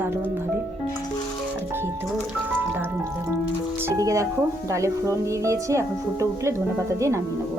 দারুণভাবে, আর খেতেও দারুণ হবে। সেদিকে দেখো ডালে ফোড়ন দিয়ে দিয়েছি, এখন ফুটে উঠলে ধনেপাতা দিয়ে নামিয়ে নেবো।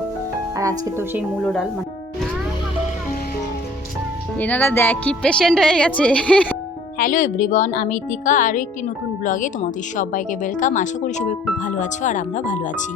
আর আজকে তো সেই মূলো ডাল, মানে এনারা দেখ কি পেশেন্ট হয়ে গেছে। হ্যালো এভরিওয়ান, আমি ইতিকা, আরও একটি নতুন ব্লগে তোমাদের সবাইকে ওয়েলকাম। আশা করি সবাই খুব ভালো আছো আর আমরা ভালো আছি।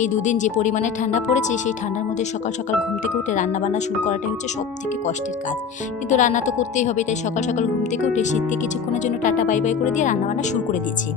এই দুদিন যে পরিমাণে ঠান্ডা পড়েছে, সেই ঠান্ডার মধ্যে সকাল সকাল ঘুম থেকে উঠে রান্নাবান্না শুরু করাটাই হচ্ছে সব থেকে কষ্টের কাজ, কিন্তু রান্না তো করতেই হবে। তাই সকাল সকাল ঘুম থেকে উঠে শীতকে কিছুক্ষণের জন্য টাটা বাই বাই করে দিয়ে রান্নাবান্না শুরু করে দিয়েছি।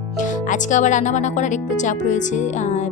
আজকে আবার রান্নাবান্না করার একটু চাপ রয়েছে,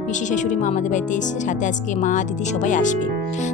পিসি শাশুড়ি মা আমাদের বাড়িতে এসে, সাথে আজকে মা দিদি সবাই আসবে,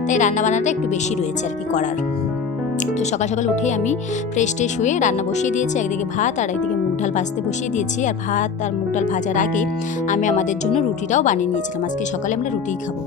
তাই রান্নাবান্নাটা একটু বেশি রয়েছে আর কি করার। তো সকাল সকাল উঠেই আমি ফ্রেশ ট্রেশ হয়ে রান্না বসিয়ে দিয়েছি, একদিকে ভাত আর একদিকে মুগ ডাল ভাজতে বসিয়ে দিয়েছি। আর ভাত আর মুগ ডাল ভাজার আগে আমি আমাদের জন্য রুটিটাও বানিয়ে নিয়েছিলাম, আজকে সকালে আমরা রুটিই খাবো।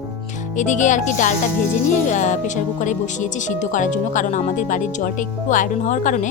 এদিকে আর কি ডালটা ভেজে নিয়ে প্রেশার কুকারে বসিয়েছি সিদ্ধ করার জন্য, কারণ আমাদের বাড়ির জলটা একটু আয়রন হওয়ার কারণে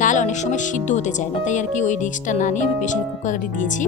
ডাল অনেক সময় সিদ্ধ হতে চায় না, তাই আর কি ওই রিস্কটা না নিয়ে আমি প্রেশার কুকারে দিয়েছি।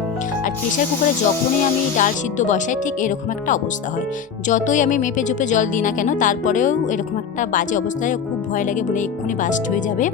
আর প্রেশার কুকারে যখনই আমি ডাল সিদ্ধ বসাই ঠিক এরকম একটা অবস্থা হয়, যতই আমি মেপে ঝুপে জল দিই না কেন তারপরেও এরকম একটা বাজে অবস্থায়, খুব ভয় লাগে, বলে এক্ষুনি বাস্ট হয়ে যাবে।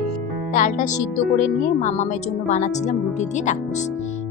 ডালটা সিদ্ধ করে নিয়ে মামামের জন্য বানাচ্ছিলাম রুটি দিয়ে টাকুস।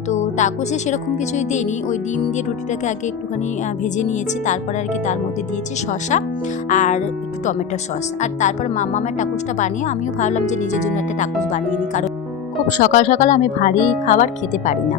তো টাকুসে সেরকম কিছুই দিইনি, ওই ডিম দিয়ে রুটিটাকে আগে একটুখানি ভেজে নিয়েছি, তারপরে আর কি তার মধ্যে দিয়েছি শসা আর একটু টমেটো সস। আর তারপর মামামের টাকুসটা বানিয়ে আমিও ভাবলাম যে নিজের জন্য একটা টাকুস বানিয়ে নিই, কারণ খুব সকাল সকাল আমি ভারী খাবার খেতে পারি না,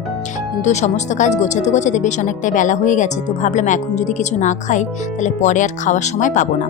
কিন্তু সমস্ত কাজ গোছাতে গোছাতে বেশ অনেকটাই বেলা হয়ে গেছে। তো ভাবলাম এখন যদি কিছু না খাই তাহলে পরে আর খাওয়ার সময় পাবো না,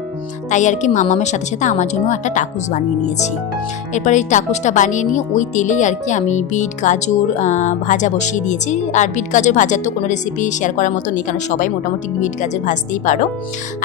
তাই আর কি মামামের সাথে সাথে আমার জন্য একটা টাকুস বানিয়ে নিয়েছি। এরপর এই টাকুসটা বানিয়ে নিয়ে ওই তেলেই আর কি আমি বিট গাজর ভাজা বসিয়ে দিয়েছি। আর বিট গাজর ভাজার তো কোনো রেসিপি শেয়ার করার মতো নেই, কারণ সবাই মোটামুটি বিট গাজর ভাজতেই পারো।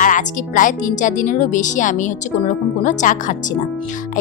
আর আজকে প্রায় 3-4 দিনেরও বেশি আমি হচ্ছে কোনোরকম কোনো চা খাচ্ছি না।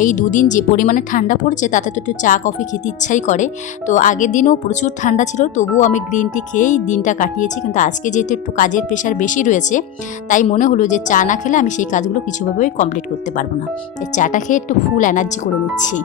এই দুদিন যে পরিমাণে ঠান্ডা পড়ছে তাতে তো একটু চা কফি খেতে ইচ্ছাই করে। তো আগের দিনও প্রচুর ঠান্ডা ছিল, তবুও আমি গ্রিন টি খেয়েই দিনটা কাটিয়েছি, কিন্তু আজকে যেহেতু একটু কাজের প্রেশার বেশি রয়েছে, তাই মনে হলো যে চা না খেলে আমি সেই কাজগুলো কিছুভাবেই কমপ্লিট করতে পারবো না, তাই চাটা খেয়ে একটু ফুল এনার্জি করে নিচ্ছি।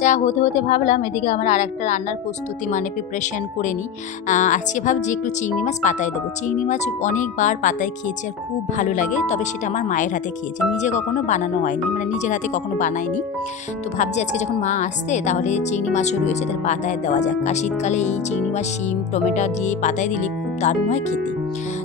চা হতে হতে ভাবলাম এদিকে আমার আর একটা রান্নার প্রস্তুতি মানে প্রিপারেশান করে নিই। আজকে ভাবছি একটু চিংড়ি মাছ পাতায় দেবো। চিংড়ি মাছ অনেকবার পাতায় খেয়েছি আর খুব ভালো লাগে, তবে সেটা আমার মায়ের হাতে খেয়েছি, নিজে কখনো বানানো হয়নি, মানে নিজের হাতে কখনো বানাইনি। তো ভাবছি আজকে যখন মা আসছে তাহলে চিংড়ি মাছও রয়েছে, তাহলে পাতায় দেওয়া যাক। আর শীতকালে এই চিংড়ি মাছ শিম টমেটো দিয়ে পাতায় দিলে খুব দারুণ হয় খেতে।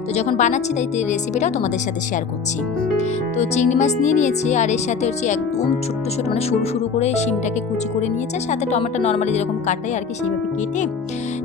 তো যখন বানাচ্ছি তাই রেসিপিটাও তোমাদের সাথে শেয়ার করছি। তো চিংড়ি মাছ নিয়ে নিয়েছি, আর এর সাথে হচ্ছে একদম ছোট্ট ছোট মানে সরু সরু করে শিমটাকে কুচি করে নিয়েছে, সাথে টমেটো নর্মালি যেরকম কাটাই আর কি সেইভাবে কেটে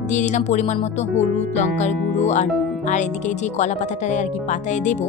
দিয়ে দিলাম পরিমাণ মতো হলুদ লঙ্কার গুঁড়ো আর আর এদিকে যে কলা পাতাটারে আর কি পাতায় দেবো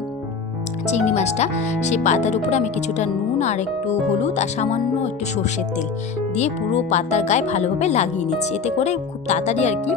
চিংড়ি মাছটা, সেই পাতার উপরে আমি কিছুটা নুন আর একটু হলুদ আর সামান্য একটু সর্ষের তেল দিয়ে পুরো পাতার গায়ে ভালোভাবে লাগিয়ে নিচ্ছি। এতে করে খুব তাড়াতাড়ি আর কি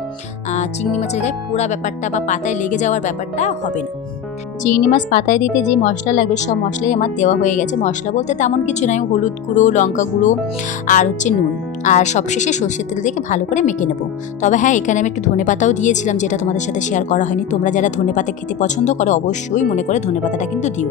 চিংড়ি মাছের গায়ে পোড়া ব্যাপারটা বা পাতায় লেগে যাওয়ার ব্যাপারটা হবে না। চিংড়ি মাছ পাতায় দিতে যে মশলা লাগবে সব মশলাই আমার দেওয়া হয়ে গেছে। মশলা বলতে তেমন কিছু নয়, হলুদ গুঁড়ো লঙ্কা গুঁড়ো আর হচ্ছে নুন, আর সবশেষে সর্ষের তেল দিয়ে ভালো করে মেখে নেব। তবে হ্যাঁ, এখানে আমি একটু ধনেপাতাও দিয়েছিলাম, যেটা তোমাদের সাথে শেয়ার করা হয়নি। তোমরা যারা ধনেপাতা খেতে পছন্দ করো অবশ্যই মনে করে ধনেপাতাটা কিন্তু দিও,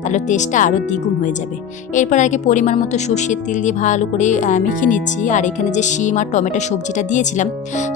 তাহলে টেস্টটা আরও দ্বিগুণ হয়ে যাবে। এরপর আর কি পরিমাণ মতো সর্ষের তেল দিয়ে ভালো করে মেখে নিচ্ছি। আর এখানে যে শিম আর টমেটো সবজিটা দিয়েছিলাম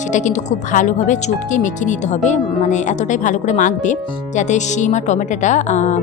সেটা কিন্তু খুব ভালোভাবে চটকে মেখে নিতে হবে, মানে এতটাই ভালো করে মাখবে যাতে শিম আর টমেটোটা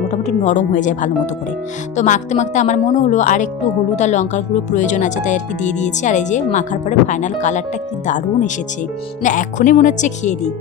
মোটামুটি নরম হয়ে যায় ভালো মতো করে। তো মাখতে মাখতে আমার মনে হলো আর একটু হলুদ আর লঙ্কার গুঁড়ো প্রয়োজন আছে, তাই আর কি দিয়ে দিয়েছি। আর এই যে মাখার পরে ফাইনাল কালারটা কি দারুণ এসেছে, না এখনই মনে হচ্ছে খেয়ে দিই।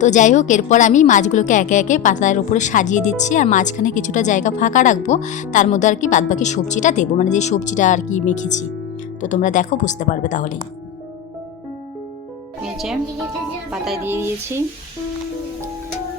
তো যাই হোক, এরপর আমি মাছগুলোকে একে একে পাতার উপরে সাজিয়ে দিচ্ছি, আর মাঝখানে কিছুটা জায়গা ফাঁকা রাখবো, তার মধ্যে আর কি বাদবাকি সবজিটা দেবো, মানে যে সবজিটা আর কি মেখেছি। তো তোমরা দেখো, বুঝতে পারবে তাহলেই। পাতায় দিয়ে দিয়েছি,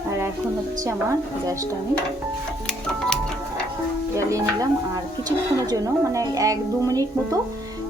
আর এখন হচ্ছে আমার গ্যাসটা আমি জ্বালিয়ে নিলাম, আর কিছুক্ষণের জন্য মানে 1-2 মিনিট মতো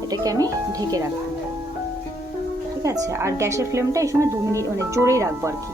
এটাকে আমি ঢেকে রাখবো, ঠিক আছে। আর গ্যাসের ফ্লেমটা এই সময় 2 মিনিট মানে জোরেই রাখবো আর কি,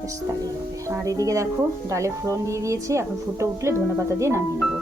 বেশ তাহলেই হবে। আর এদিকে দেখো ডালে ফোড়ন দিয়ে দিয়েছি, এখন ফুটে উঠলে ধনেপাতা দিয়ে নামিয়ে নেবো।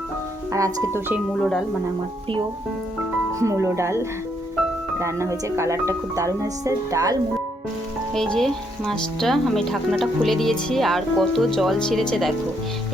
আর আজকে তো সেই মূলো ডাল, মানে আমার প্রিয় মূলো ডাল রান্না হয়েছে, কালারটা খুব দারুণ আসছে। ডাল এই যে মাছটা আমি ঢাকনাটা খুলে দিয়েছি, আর কত জল ছেড়েছে দেখো।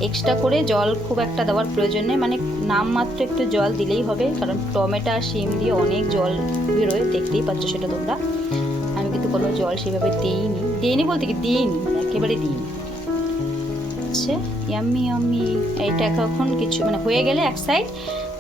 এক্সট্রা করে জল খুব একটা দেওয়ার প্রয়োজন নেই, মানে নামমাত্র একটু জল দিলেই হবে, কারণ টমেটো আর শিম দিয়ে অনেক জল বেরোয়, দেখতেই পাচ্ছ সেটা তোমরা। আমি কিন্তু কোনো জল সেভাবে দিইনি বলতে কি দিইনি, একেবারে দিইনি। আচ্ছা, ইয়াম্মি ইয়াম্মি। এইটা এখন কিছু মানে হয়ে গেলে এক সাইড,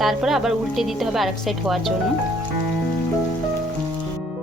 তারপরে আবার উল্টে দিতে হবে আরেক সাইড হওয়ার জন্য।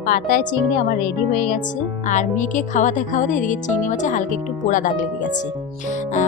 পাতায় চিংড়ি আমার রেডি হয়ে গেছে। আর মেয়েকে খাওয়াতে খাওয়াতে এদিকে চিংড়ি মাছে হালকা একটু পোড়া দাগ লেগে গেছে,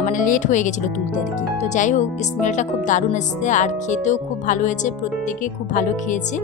মানে লেট হয়ে গেছিলো তুলতে আর কি। তো যাই হোক, স্মেলটা খুব দারুণ এসছে আর খেতেও খুব ভালো হয়েছে, প্রত্যেকে খুব ভালো খেয়েছে।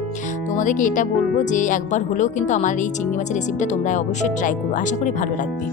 তোমাদেরকে এটা বলবো যে একবার হলেও কিন্তু আমার এই চিংড়ি মাছের রেসিপিটা তোমরা অবশ্যই ট্রাই করো, আশা করি ভালো লাগবে।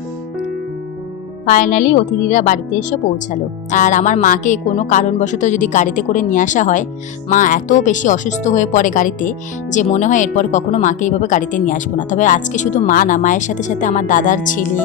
ফাইনালি অতিথিরা বাড়িতে এসে পৌঁছালো। আর আমার মাকে কোনো কারণবশত যদি গাড়িতে করে নিয়ে আসা হয়, মা এত বেশি অসুস্থ হয়ে পড়ে গাড়িতে যে মনে হয় এরপর কখনো মাকে এইভাবে গাড়িতে নিয়ে আসবো না। তবে আজকে শুধু মা না, মায়ের সাথে সাথে আমার দাদার ছেলে,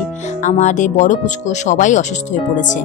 আমাদের বড় পুচকো সবাই অসুস্থ হয়ে পড়েছে।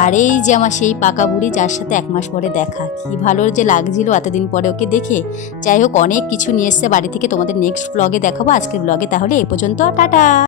আর এই যে আমার সেই পাকা বুড়ি, যার সাথে 1 মাস পরে দেখা, কী ভালো যে লাগছিল এতদিন পরে ওকে দেখে। যাই হোক, অনেক কিছু নিয়ে এসছে বাড়ি থেকে, তোমাদের নেক্সট ব্লগে দেখাবো। আজকের ব্লগে তাহলে এই পর্যন্ত, টাটা।